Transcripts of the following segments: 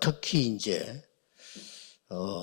특히 이제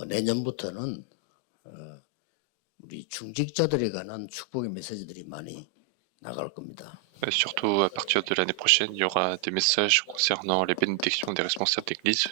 내년부터는 우리 중직자들에 관한 축복의 메시지들이 많이 나갈 겁니다. Surtout à partir de l'année prochaine, il y aura des messages concernant les bénédictions des responsables d'église.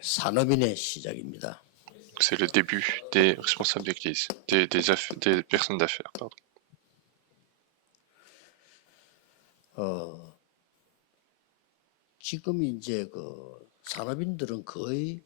산업인의 시작입니다. C'est le début des responsables d'église, des personnes d'affaires. Pardon. 지금 이제 그 산업인들은 거의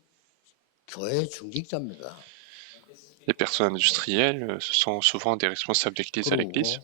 교회 중직자입니다. Les personnes industrielles, ce sont souvent des responsables d'église à l'église.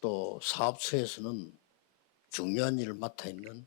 또 사업처에서는 중요한 일을 맡아 있는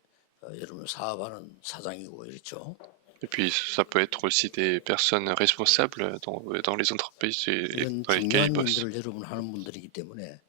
여러분 사업하는 사장이고 이렇죠. Et puis ça peut être aussi des personnes responsables dans les entreprises et 이런 dans lesquelles ils 중요한 bossent. 일들을 여러분 하는 분들이기 때문에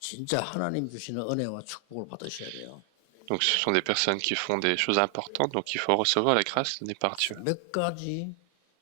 진짜 하나님 주시는 은혜와 축복을 받으셔야 돼요. Donc ce sont des personnes qui font des choses importantes, donc il faut recevoir la grâce donnée par Dieu. 몇 가지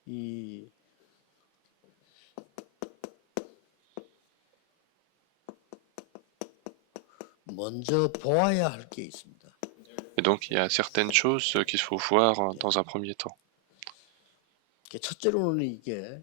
이 먼저 보아야 할 게 있습니다. Et donc il y a certaines choses qu'il faut voir dans un premier temps. 첫째로는 이게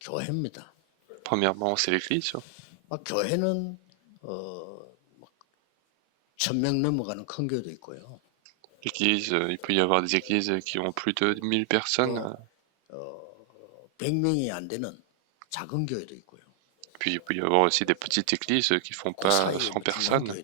교회입니다. Premièrement, c'est l'église. 교회는 1000명 넘어가는 큰 교회도 있고요. L'église, il peut y avoir des églises qui ont plus de 1000 personnes. 100명이 안 되는 작은 교회도 있고요. Puis il peut y avoir aussi des petites églises qui font pas 100 personnes.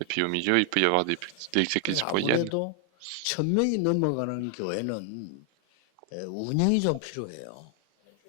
Et puis au milieu, il peut y avoir des églises moyennes. 아무래도 1000명이 넘어가는 교회는 운영이 좀 필요해요.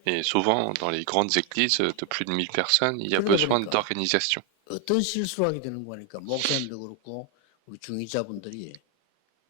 Et souvent, dans les grandes églises de plus de 1000 personnes, il y a besoin d'organisation. 어떤 실수를 하게 되는 거니까 목사님도 그렇고 우리 중위자분들이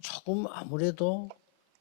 조금 아무래도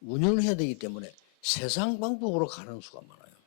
운영을 해야 되기 때문에 세상 방법으로 가는 수가 많아요.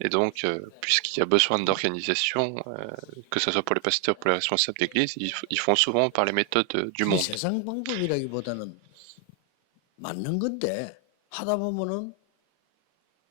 Et donc, puisqu'il y a besoin d'organisation, que ce soit pour les pasteurs, pour les responsables d'église, ils font souvent par les méthodes du monde. 세상 방법이라기보다는 맞는 건데 하다 보면은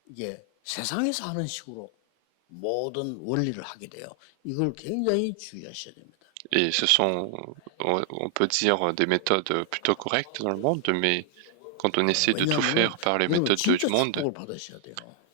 이게 세상에서 하는 식으로 모든 원리를 하게 돼요. 이걸 굉장히 주의하셔야 됩니다. Et ce sont, on peut dire, des méthodes plutôt correctes dans le monde, mais quand on essaie de tout faire par les méthodes du monde,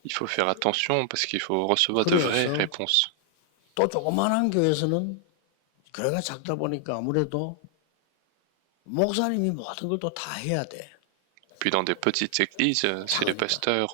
il faut faire attention parce qu'il faut recevoir de vraies réponses. 또 조그마한 교회에서는 교회가 작다 보니까 아무래도 목사님이 모든 걸 또 다 해야 돼. Puis dans des petites églises, c'est les pasteurs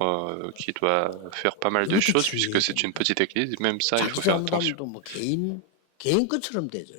qui doivent faire pas mal de choses puisque c'est une petite église. Même ça, il faut faire attention. 개인 것처럼 되죠.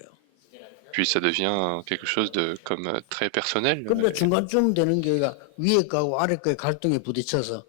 Puis ça devient quelque chose de comme très personnel. 그런데 중간쯤 되는 교회가 위에 거하고 아래 거에 갈등에 부딪혀서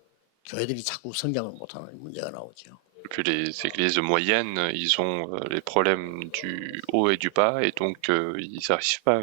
교회들이 자꾸 성장을 못하는 문제가 나오죠. Puis les églises moyennes, ils ont les problèmes du haut et du bas, et donc ils n'arrivent pas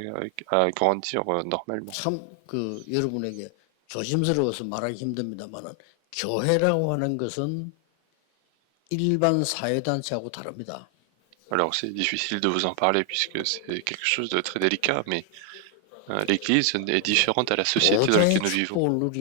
à grandir normalement. 참 여러분에게 조심스러워서 말하기 힘듭니다만은 교회라고 하는 것은 일반 사회단체하고 다릅니다. Alors c'est difficile de vous en parler puisque c'est quelque chose de très délicat, mais l'Église est différente à la société dans laquelle nous vivons.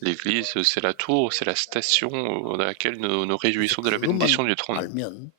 L'Église, c'est la tour, c'est la station dans laquelle nous nous réjouissons de la bénédiction du trône.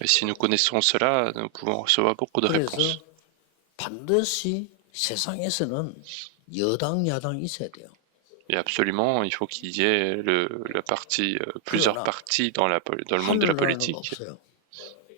Et si nous connaissons cela, nous pouvons recevoir beaucoup de réponses. Et absolument, il faut qu'il y ait plusieurs partis dans le monde de la politique.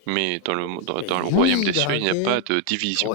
Mais dans le royaume des cieux, il n'y a pas de division.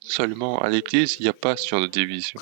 Seulement à l'église, il n'y a pas ce genre de division.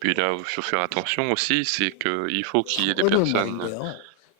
Puis là où il faut faire attention aussi, c'est qu'il faut qu'il y ait des personnes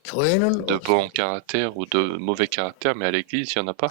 de bon caractère ou de mauvais caractère, mais à l'église, il n'y en a pas.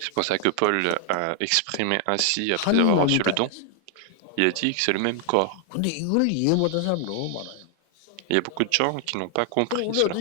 C'est pour ça que Paul a exprimé ainsi après avoir reçu le don. Il a dit que c'est le même corps. Il y a beaucoup de gens qui n'ont pas compris cela.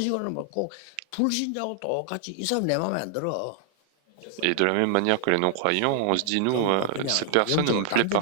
Et de la même manière que les non-croyants, on se dit, nous, cette personne ne me plaît pas.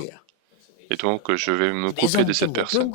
Et donc, je vais me couper de cette personne.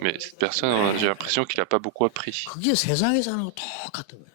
Mais cette personne, j'ai l'impression qu'il n'a pas beaucoup appris. 그게 세상에서 하는 거 똑같은 거예요.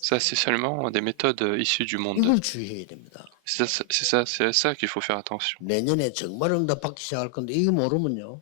Ça, c'est seulement des méthodes issues du monde. 이걸 주의해야 됩니다. C'est à ça qu'il faut faire attention. 내년에 정말 응답받기 시작할 건데 이거 모르면요.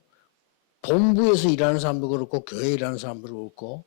본부에서 일하는 사람도 그렇고 교회에 일하는 사람도 그렇고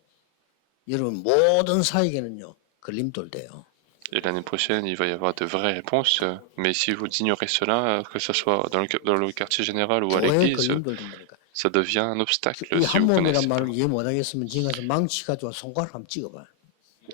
여러분 모든 사역에는요. 걸림돌 돼요. Et l'année prochaine, il va y avoir de vraies réponses, mais si vous ignorez cela, que ce soit dans le quartier général ou à 교회에 l'église, 걸림돌 된다니까. ça devient un obstacle 이 si vous 한몸이란 connaissez pas. 말을 이해 못하겠으면 지금 가서 망치 가지고 손가락 한번 찍어봐.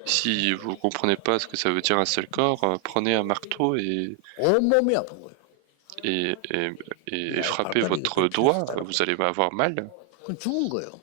Si vous comprenez pas ce que ça veut dire un seul corps, prenez un marteau et, 온몸이 아픈 거예요. et, et, et frappez votre doigt, vous allez avoir mal. 그건 죽은 거예요.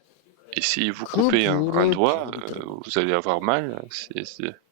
Et si vous coupez un doigt, vous allez avoir mal.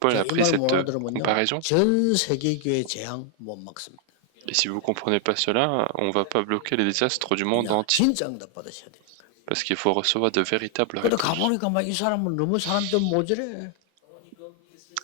Paul a pris cette comparaison. 전 세계교회 재앙 못 막습니다. Et si vous ne comprenez pas cela, on ne va pas bloquer les désastres du monde entier. 진짜 응답받으셔야 되니까. Parce qu'il faut recevoir de véritables 근데 réponses. 가보니까 막 이 사람은 너무 사람들 모질해.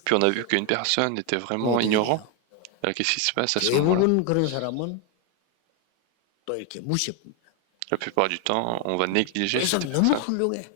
Puis on a vu qu'une personne était vraiment ignorant. Alors qu'est-ce qui se passe à ce moment-là? 대부분 그런 사람은 또 이렇게 무시합니다. La plupart du temps, on va négliger cette 너무 personne. 훌륭해.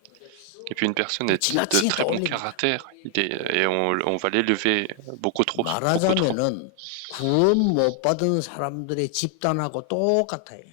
Et puis une personne est de très bon caractère et on va l'élever beaucoup trop. 말하자면은 구원 못 받은 사람들의 집단하고 똑같아요.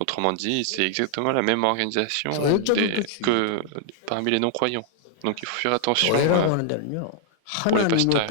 Autrement dit, c'est exactement la même organisation que parmi les non-croyants. Donc il faut faire attention pour les pasteurs.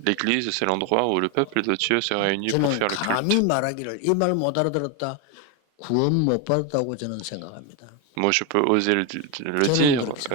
L'église, c'est l'endroit où le peuple de Dieu se réunit pour faire le culte. Moi, je peux oser le dire.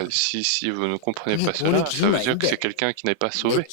Si vous ne comprenez pas cela, ça veut dire que c'est quelqu'un qui n'est pas sauvé.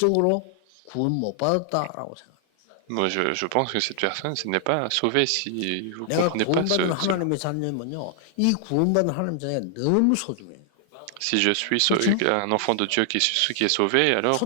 Moi, je pense que cette personne n'est pas sauvée si vous ne comprenez pas Si je suis un enfant de Dieu qui est sauvé, alors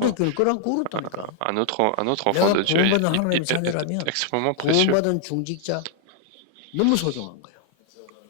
un autre enfant de Dieu est extrêmement précieux.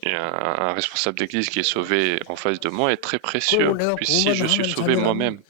Et un responsable d'église qui est sauvé en face de moi est très précieux. Puis si je suis sauvé moi-même,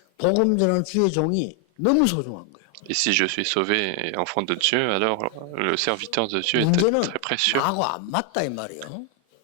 et si je suis sauvé et enfant de Dieu, alors le serviteur de Dieu est très précieux.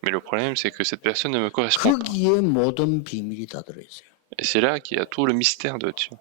Mais le problème, c'est que cette personne ne me correspond pas. Et c'est là qu'il y a tout le mystère de Dieu.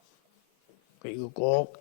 Donc,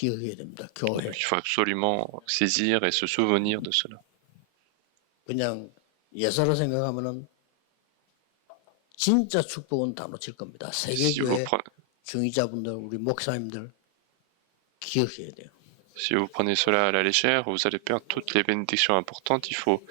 il faut absolument saisir et se souvenir de cela. Si vous prenez cela à la légère, vous allez perdre toutes les bénédictions importantes. Il faut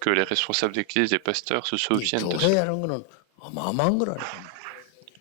que les responsables d'église et pasteurs se souviennent de cela.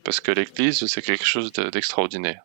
Parce que l'église, c'est quelque chose d'extraordinaire.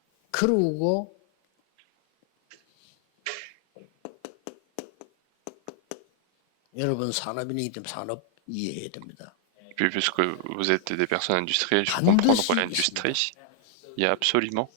Puis puisque vous êtes des personnes industrielles, il faut comprendre l'industrie. Il y a absolument.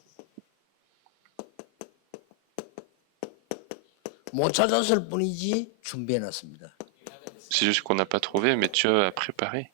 C'est juste qu'on n'a pas trouvé, mais Dieu a préparé.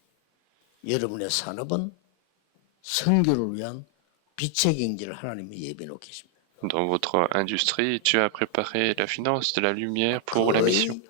Dans votre industrie, Dieu a préparé la finance de la lumière pour la mission.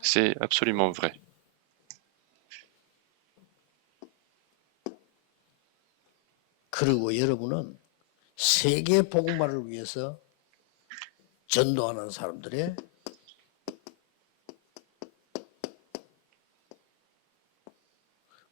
C'est absolument vrai. 그리고 여러분은 세계 복음화를 위해서 전도하는 사람들의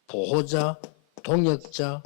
보호자, 동역자,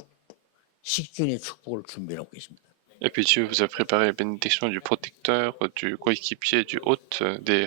식균의 축복을 준비하고 계십니다. Et puis Dieu vous a préparé la bénédiction du protecteur, du coéquipier, du hôte, des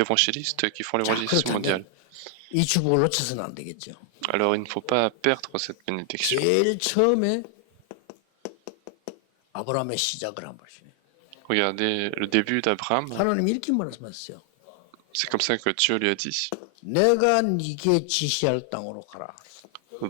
évangélistes qui font l'évangélisme mondial. 이 축복을 놓쳐서는 안 되겠죠. Alors il ne faut pas perdre cette bénédiction. 제일 처음에 아브라함의 시작을 한번 보시죠. Regardez le début d'Abraham. 하나님이 이렇게 말씀하셨어요. C'est comme ça que Dieu lui a dit. 내가 네게 지시할 땅으로 가라.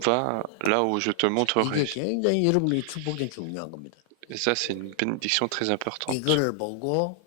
Va là où je te montrerai. 이게 굉장히 여러분의 축복이 중요한 겁니다. Et ça, c'est une bénédiction très importante. 이걸 보고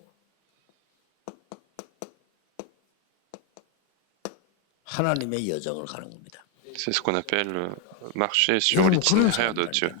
하나님의 여정을 가는 겁니다. C'est ce qu'on appelle marcher sur l'itinéraire de Dieu.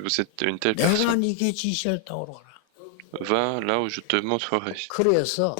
Vous êtes une telle personne. 내가 네게 지시할 땅으로 가라. Va là où je te montrerai. 그래서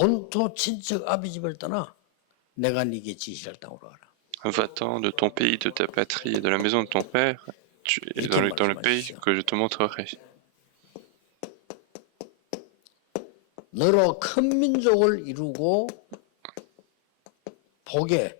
본토 친척 아비 집을 떠나 내가 네게 지시할 땅으로 가라. Va-t'en de ton pays, de ta patrie et de la maison de ton père, et dans le pays que je te montrerai. 너로 큰 민족을 이루고 복의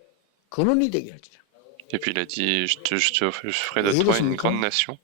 근원이 되게 할지라. Et puis il a dit, je ferai de toi une grande nation.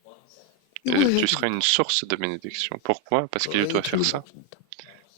Et tu seras une source de bénédiction. Pourquoi? Parce qu'il doit faire ça.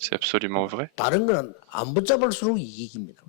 C'est absolument vrai. 다른 거는 안 붙잡을수록 이익입니다.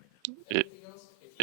Et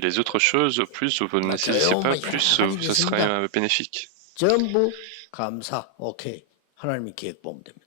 les autres choses, plus vous ne saisissez pas, plus ce sera bénéfique. 전부 감사. 오케이. 하나님이 계획 보면 됩니다.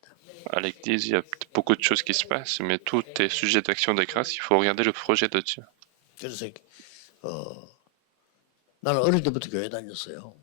À l'église, il y a beaucoup de choses qui se passent, mais tout est sujet d'action de grâce. Il faut regarder le projet de Dieu. 그래서 나는 어릴 때부터 교회 다녔어요.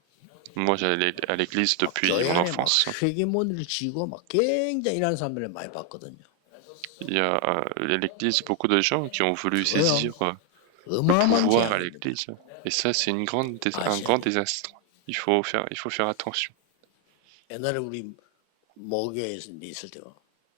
Moi, j'allais à l'église depuis mon enfance. 회계문을 쥐고 막 굉장히 일하는 사람들을 많이 봤거든요. Il y a à l'église beaucoup de gens qui ont voulu saisir le pouvoir à l'église. Et ça, c'est un grand désastre. Il faut faire attention. 옛날에 우리 모교에 있을 때가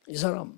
이 사람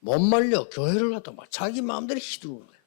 못 말려 교회를 갖다 막 자기 마음대로 휘두르는 거예요.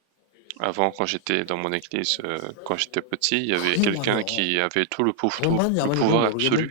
Avant, quand j'étais dans mon église, quand j'étais petit, il y avait quelqu'un qui avait tout le pouvoir absolu.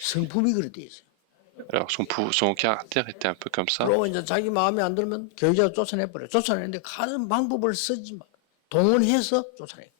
성품이 그래 돼 있어요. Alors son caractère était un peu comme ça. 그리고 이제 자기 마음에 안 들면 교회자가 쫓아내버려. 쫓아내는데 가는 방법을 쓰지 마. 동원해서 쫓아내.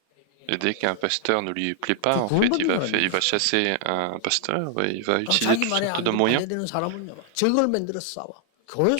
Et dès qu'un pasteur ne lui plaît pas, en fait, il va chasser un pasteur, il va utiliser toutes sortes de moyens.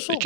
Et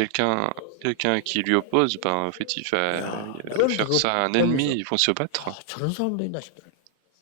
quelqu'un qui lui oppose, en fait, il va faire ça à un ennemi, ils vont se battre.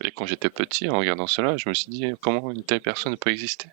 Et quand j'étais petit, en regardant cela, je me suis dit, comment une telle personne peut exister?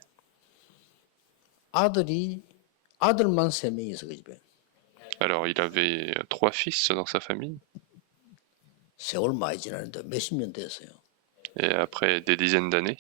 Alors, il avait 3 fils dans sa famille. Et après des dizaines d'années,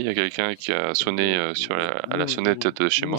il y a quelqu'un qui a sonné à la sonnette de chez moi.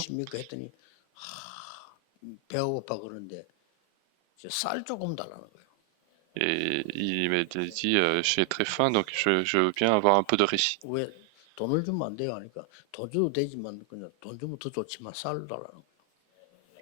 Et il m'a dit, j'ai très faim, donc je veux bien avoir un peu de riz.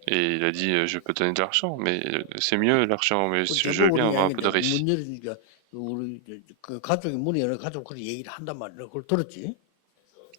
Et il a dit, je peux donner de l'argent, mais c'est mieux l'argent, mais je veux bien avoir un peu de riz.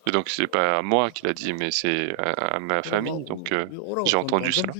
Et donc c'est pas à moi qu'il a dit, mais c'est à ma famille, donc j'ai entendu cela.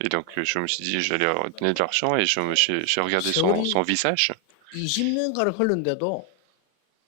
Et donc je me suis dit, j'allais donner de l'argent, et j'ai regardé son visage. 20년가를 흘렀는데도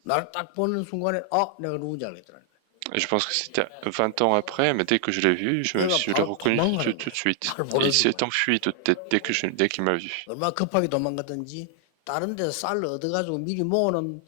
나를 딱 보는 순간에 내가 누군지 알겠더라는 거예요. Et je pense que c'était 20 ans après, mais dès que je l'ai vu, je l'ai reconnu tout de suite. Et il s'est enfui dès qu'il m'a vu. 얼마나 급하게 도망가든지 다른 데서 쌀을 얻어가지고 미리 모아놓은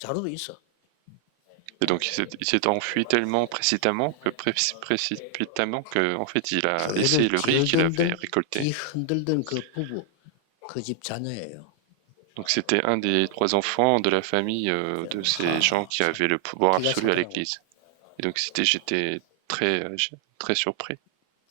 자료도 있어. Et donc il s'est enfui tellement précipitamment que en fait il a laissé le riz qu'il avait récolté. 흔들던 그 부부, 그 집 자녀예요. Donc c'était un des 3 enfants de la famille de ces gens qui avaient le pouvoir absolu à l'église. Et donc j'étais très surpris.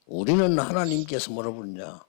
우리는 하나님께서 뭐라 부르냐?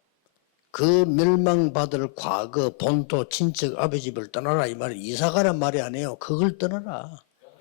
그 멸망받을 과거 본토 친척 아버지 집을 떠나라 이 말이 이사 가란 말이 아니에요. 그걸 떠나라.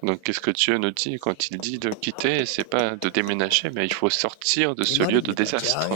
Donc qu'est-ce que Dieu nous dit quand il dit de quitter? C'est pas de déménager, mais il faut sortir de ce lieu de désastre.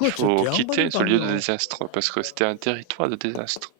Il faut quitter ce lieu de désastre parce que c'était un territoire de désastre.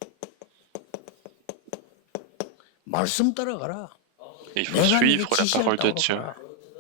Et il faut suivre la parole de Dieu.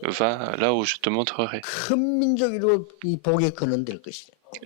Va là où je te montrerai.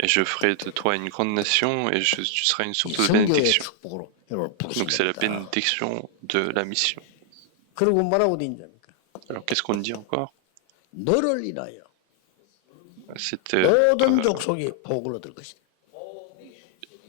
Et je ferai de toi une grande nation et tu seras une source de bénédiction. Donc c'est la bénédiction de la mission. Alors qu'est-ce qu'on dit encore? C'était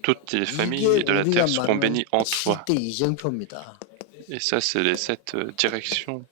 toutes les familles de la terre seront bénies en toi. Et ça, c'est les 7 directions.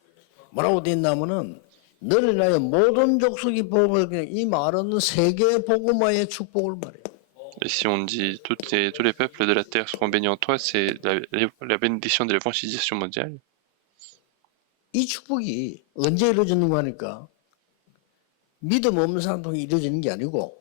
Et si on dit tous les peuples de la terre seront bénis en toi, c'est la bénédiction de l'évangélisation mondiale. 이 축복이 언제 이루어지는 거 하니까 믿음 없는 사람들이 이루어지는 게 아니고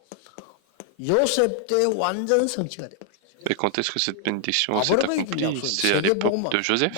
요셉 때 완전 성취가 돼버렸어요. Et quand est-ce que cette bénédiction s'est accomplie? C'est à l'époque de Joseph.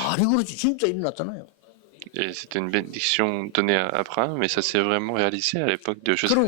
Et c'était une bénédiction donnée à Abraham, mais ça s'est vraiment réalisé à l'époque de Joseph.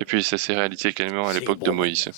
Et puis ça s'est réalisé également à l'époque de Moïse.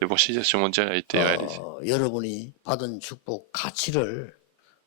L'évangélisation mondiale a été réalisée. 여러분이 받은 축복 가치를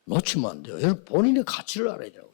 놓치면 안 돼요. 여러분 본인의 가치를 알아야 돼요.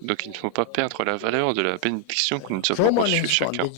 Donc il ne faut pas perdre la valeur de la bénédiction que nous avons reçue chacun.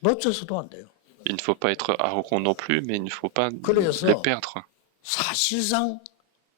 놓쳐서도 안 돼요. Il ne faut pas être arrogant non plus, mais il ne faut pas les perdre. 사실상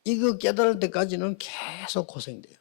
이거 깨달을 때까지는 계속 고생돼요.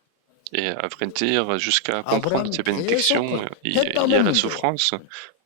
Et à vrai dire, jusqu'à comprendre ces bénédictions, il y a la souffrance.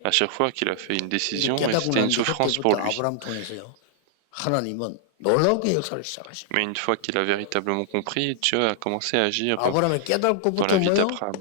À chaque fois qu'il a fait une décision, et c'était une souffrance pour lui. Mais une fois qu'il a véritablement compris, Dieu a commencé à agir dans la vie d'Abraham.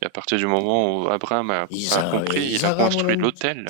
Et à partir du moment où Abraham a compris, il a construit l'autel.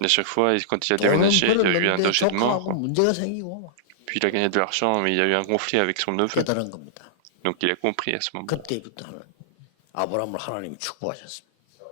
Et à chaque fois, quand il a déménagé, il y a eu un danger de mort. Puis il a gagné de l'argent, mais il y a eu un conflit avec son neveu. Donc il a compris à ce moment.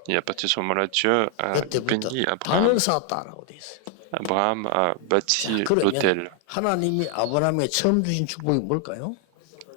Et à partir de ce moment-là, Dieu a béni Abraham. Abraham a bâti l'autel.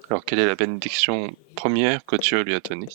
Alors quelle est la bénédiction première que Dieu lui a donnée?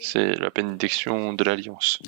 C'est la bénédiction de l'alliance.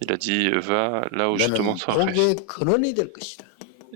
Il a dit, va là où je te montrerai.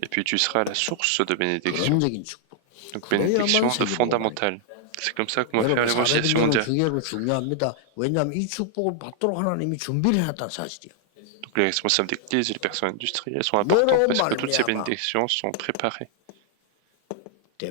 Et puis tu seras la source de bénédiction. Donc bénédiction de fondamentale. C'est comme ça qu'on va faire l'évangélisation mondiale. Donc les responsables d'église et les personnes industrielles sont importants parce que toutes ces bénédictions sont préparées. Et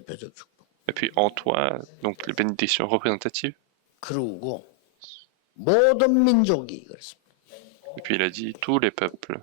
puis en toi, donc les bénédictions représentatives. Et puis il a dit tous les peuples.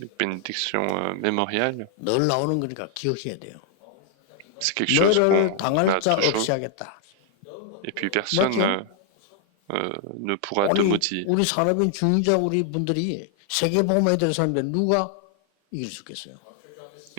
Les bénédictions mémoriales. C'est quelque chose qu'on a toujours. Et puis personne ne pourra te maudire.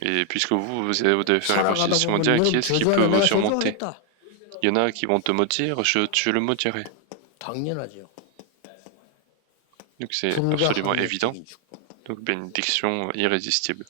Et puisque vous devez faire l'évangélisation mondiale, qui est-ce qui peut vous surmonter? Il y en a qui vont te maudire, je le maudirai. Donc c'est absolument évident. Donc bénédiction irrésistible.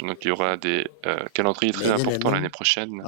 Donc il y aura des calendriers très importants l'année prochaine.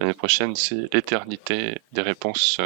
L'année prochaine, c'est l'éternité des réponses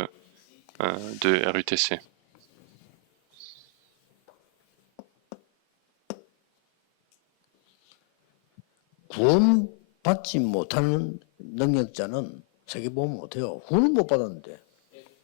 de RUTC.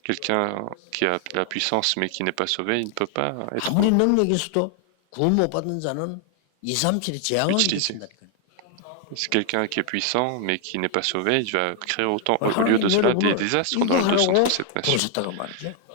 Quelqu'un qui a la puissance mais qui n'est pas sauvé, il ne peut pas être utilisé. C'est quelqu'un qui est puissant mais qui n'est pas sauvé, il va créer autant, au lieu de cela, des désastres dans le 237 nations.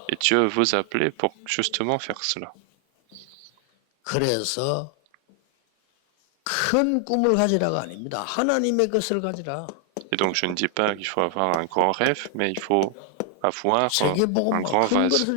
Et Dieu vous a appelé pour justement faire cela. Et donc je ne dis pas qu'il faut avoir un grand rêve, mais il faut avoir un grand vase.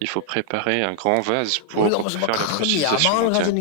Il faut préparer un grand vase pour faire la évangélisation mondiale.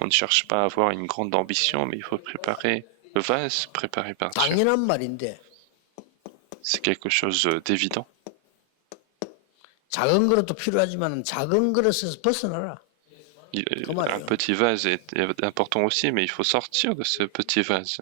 On ne cherche pas à avoir une grande ambition, mais il faut préparer le vase préparé par Dieu. C'est quelque chose d'évident. Un petit vase est important aussi, mais il faut sortir de ce petit vase.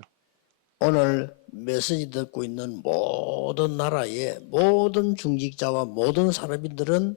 오늘 메시지 듣고 있는 모든 나라의 모든 중직자와 모든 사람들은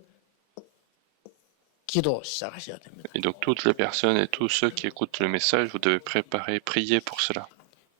기도 시작하셔야 됩니다. Et donc toutes les personnes et tous ceux qui écoutent le message, vous devez préparer, prier pour cela.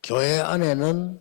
교회 안에는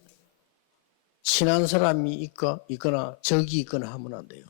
친한 사람이 있거나 적이 있거나 하면 안 돼요.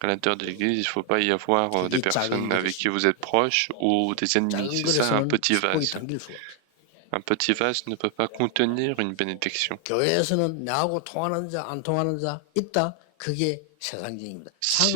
À l'intérieur de l'Église, il ne faut pas y avoir des personnes avec qui vous êtes proches ou des ennemis. C'est ça un petit vase. Un petit vase ne peut pas contenir une bénédiction. Si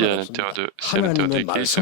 à l'intérieur de l'Église,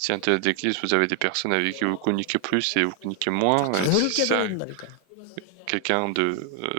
Si à l'intérieur de l'église, vous avez des personnes avec qui vous communiquez plus et vous communiquez moins, 그걸 si 깨달아야 ça, 된다니까. quelqu'un de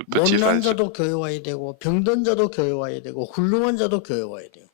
petit 못난 va, 자도 교회 와야 되고 병든 자도 교회 와야 되고 훌륭한 자도 교회 와야 돼요.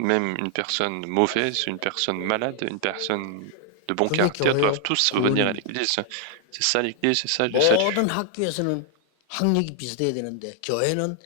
même une personne mauvaise, une personne malade, une personne de bon 그게 caractère 교회의 doivent tous venir à 구원입니다. l'église. C'est ça l'église, c'est ça le salut. 모든 학교에서는 학력이 비슷해야 되는데 교회는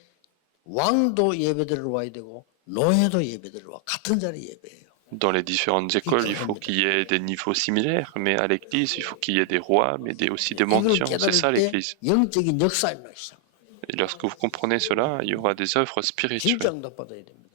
왕도 예배드리러 와야 되고 노예도 예배드리러 와. 같은 자리 예배예요. Dans les différentes écoles, il faut qu'il y ait des niveaux similaires, mais à l'église, il faut qu'il y ait des rois, mais aussi des 이걸 mendiants. C'est ça 깨달을 때 l'église. 영적인 역사가 일어나기 시작합니다. Et lorsque vous comprenez cela, il y aura des œuvres 진짜 spirituelles. 응답받아야 됩니다.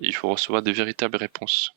Il faut recevoir des véritables réponses.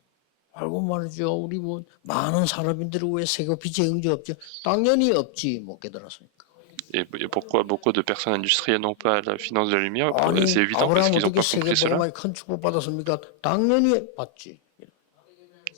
알고 말이죠. 우리 뭐 많은 산업인들이 왜 세계 빛의 영적 없죠? 당연히 없지 못 깨달았으니까. Et pourquoi beaucoup de personnes industrielles n'ont pas la finance de la lumière? 아니 C'est évident parce 아브라함 qu'ils n'ont 어떻게 pas compris cela. 세계복음에 큰 축복 받았습니까? 당연히 받지.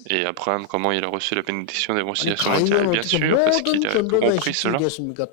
Et Abraham, comment il a reçu la bénédiction 아니 d'évangélisation mondiale? 가인은 Bien 어떻게 sûr, parce 모든 qu'il a 전도자의 compris 시킬이 cela. 됐습니까?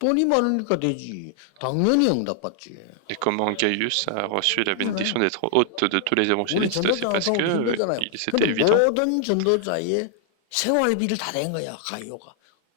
돈이 많으니까 되지. 당연히 응답받지. Et comment Gaius a reçu la bénédiction d'être hôte de tous les 우리 évangélistes? C'est 전도자 parce 활동도 que 힘들잖아요. c'était 근데 évident. 모든 전도자의 생활비를 다 낸 거야 가이오가.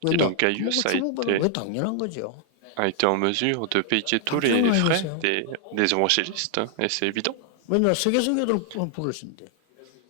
Et 왜냐? donc Gaius 왜 당연한 거죠. a été en mesure de payer tous les frais des évangélistes, et c'est évident. 왜냐? 세계 선교들 부르신대.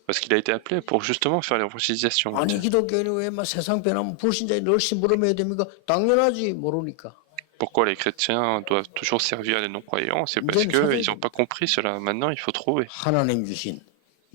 Parce qu'il a été appelé pour justement faire l'évangélisation 아니 mondiale. 기독교인이 왜 막 세상 변하면 불신자에 늘 심부름해야 됩니까? 당연하지 모르니까. Pourquoi les chrétiens doivent toujours servir les non-croyants? C'est parce qu'ils n'ont pas compris cela. Maintenant, il faut trouver. 하나님 주신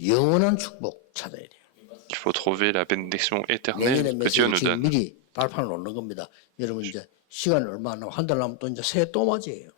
영원한 축복 찾아야 돼요. Il faut trouver la bénédiction 내년에 éternelle que Dieu 메시지 nous 지금 donne. 미리 발판을 놓는 겁니다. 여러분 이제 시간 얼마 안 남아 한 달 남으면 또 이제 새해 또 맞이에요.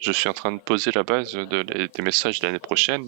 Je suis en train de poser la base des messages de l'année prochaine.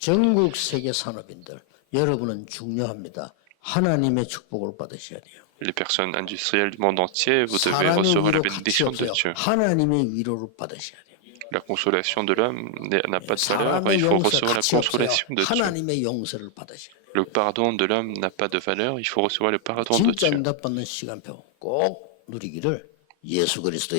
전국 세계 산업인들 여러분은 중요합니다. 하나님의 축복을 받으셔야 돼요. Les personnes industrielles du monde entier, vous devez 사람의 recevoir la 위로 가치 bénédiction de 없어요. Dieu. 하나님의 위로를 받으셔야 돼요. La consolation de l'homme n'a pas de valeur, 사람의 il faut 용서 recevoir la 가치 없어요. consolation de Dieu. 하나님의 용서를 받으셔야 돼요. Le pardon de l'homme n'a pas de valeur, il faut recevoir le pardon de 진짜 Dieu. 응답받는 시간표 꼭 누리기를 예수 그리스도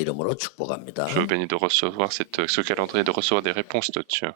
이름으로 축복합니다. Je vous bénis de recevoir ce calendrier, de recevoir des réponses de Dieu.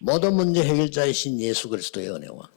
모든 문제 해결자이신 예수 그리스도의 은혜와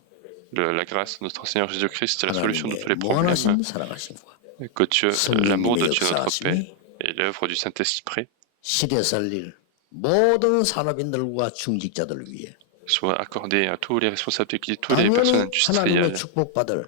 La grâce de notre Seigneur Jésus-Christ est la solution de tous les problèmes. 무한하신 사랑하심과 Que Dieu, l'amour de Dieu, notre 역사하심이 paix, et l'œuvre du Saint-Esprit 시대 살릴 모든 산업인들과 중직자들을 위해 soit accordé à tous les responsables d'église, toutes les 당연히 personnes 하나님의 industrielles, 축복받을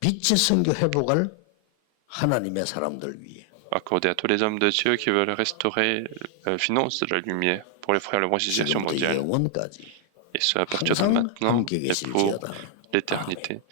빛의 선교 회복을 하나님의 사람들 위해 accordé à tous les hommes de Dieu qui veulent restaurer la finance de la lumière pour les frères de l'évangélisation 지금부터 mondiale. 영원까지 Et ce, à partir de 항상 maintenant 함께 et pour 계실지어다. l'éternité.